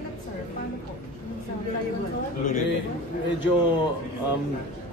Senate, sir, paano po? Sa flood control? Medyo,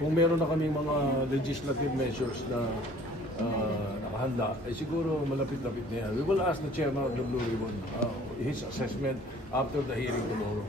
kung meron na kaming mga legislative measures na nakahanda, siguro malapit-lapit na yan. We will ask the chairman of the Blue Ribbon his assessment after the hearing tomorrow,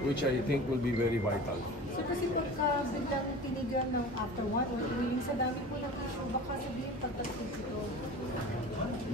which I think will be very vital. So kasi pagka biglang tinigyan ng after 1 or 2 hearings, sa dami po ng issue, baka sabihin pagtagpig ito.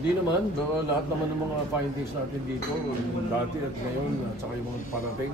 Hindi naman, lahat naman ng mga findings natin dito, dati at ngayon, at saka yung mga parating,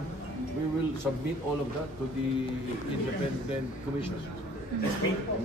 we will submit all of that to the independent commissioners.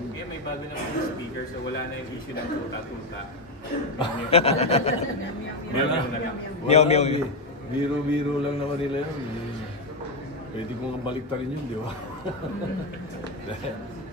May bago na po speaker, so wala na yung issue ng tuta-tuta. Biro-biro lang naman nila yun. Pwede kong baliktarin yun, di ba?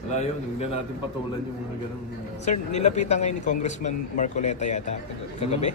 Wala yun, hindi natin patulan yung mga ganun. Sir, nilapitan ngayon ni Congressman Marcoleta yata kagabi.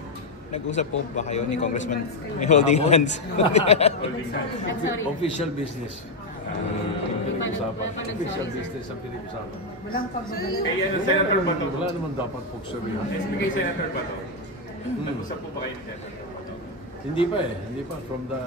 Nag-usap po ba kayo ni Congressman? May holding hands. Official business. Official business ang pinag-usapan. Walang pagbabalik. Kaya Senator Bato. Wala naman dapat pagsabihan. SPK Senator Bato. Nag-usap po ba kayo ni Senator? Hindi pa eh. Hindi pa. From the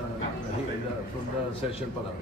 session pa lang.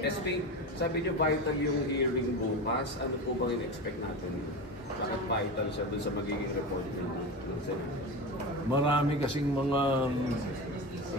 SP, sabi niyo vital yung hearing bukas. Ano po bang in-expect natin? Bakit vital siya dun sa magiging report ng Senate? Marami kasing mga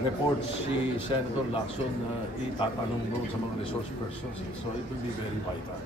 reports si Senator Lacson na itatanong doon sa mga resource persons. So it will be very vital.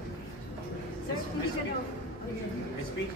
Sir, hindi ka daw.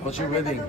What's your wedding?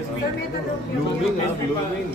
Sir, may tanong yun. Blooming ha, blooming.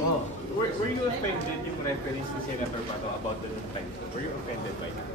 Oh. Were you offended yung reference ni Senator Bato about the time? Were you offended by that?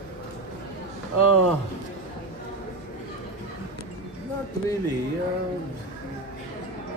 Not really.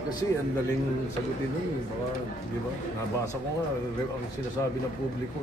Kasi ang daling sagutin nun. Baka, di ba? Nabasa ko nga, ang sinasabi ng publiko.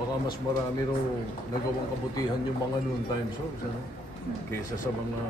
Baka mas marami raw nagawang kabutihan yung mga noon time shows. Ano? Kesa sa mga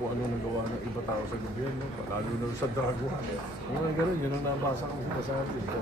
kung ano nagawa ng iba tao sa gobyerno, lalo na sa drug war. Yung mga ganun, yun ang nabasa kong sinasabi. So,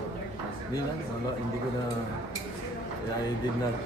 hindi lang, hindi ko na, I did not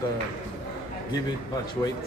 give it much weight.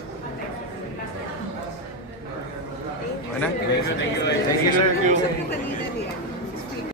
Ano? Thank you, sir. Sir, kanina rin.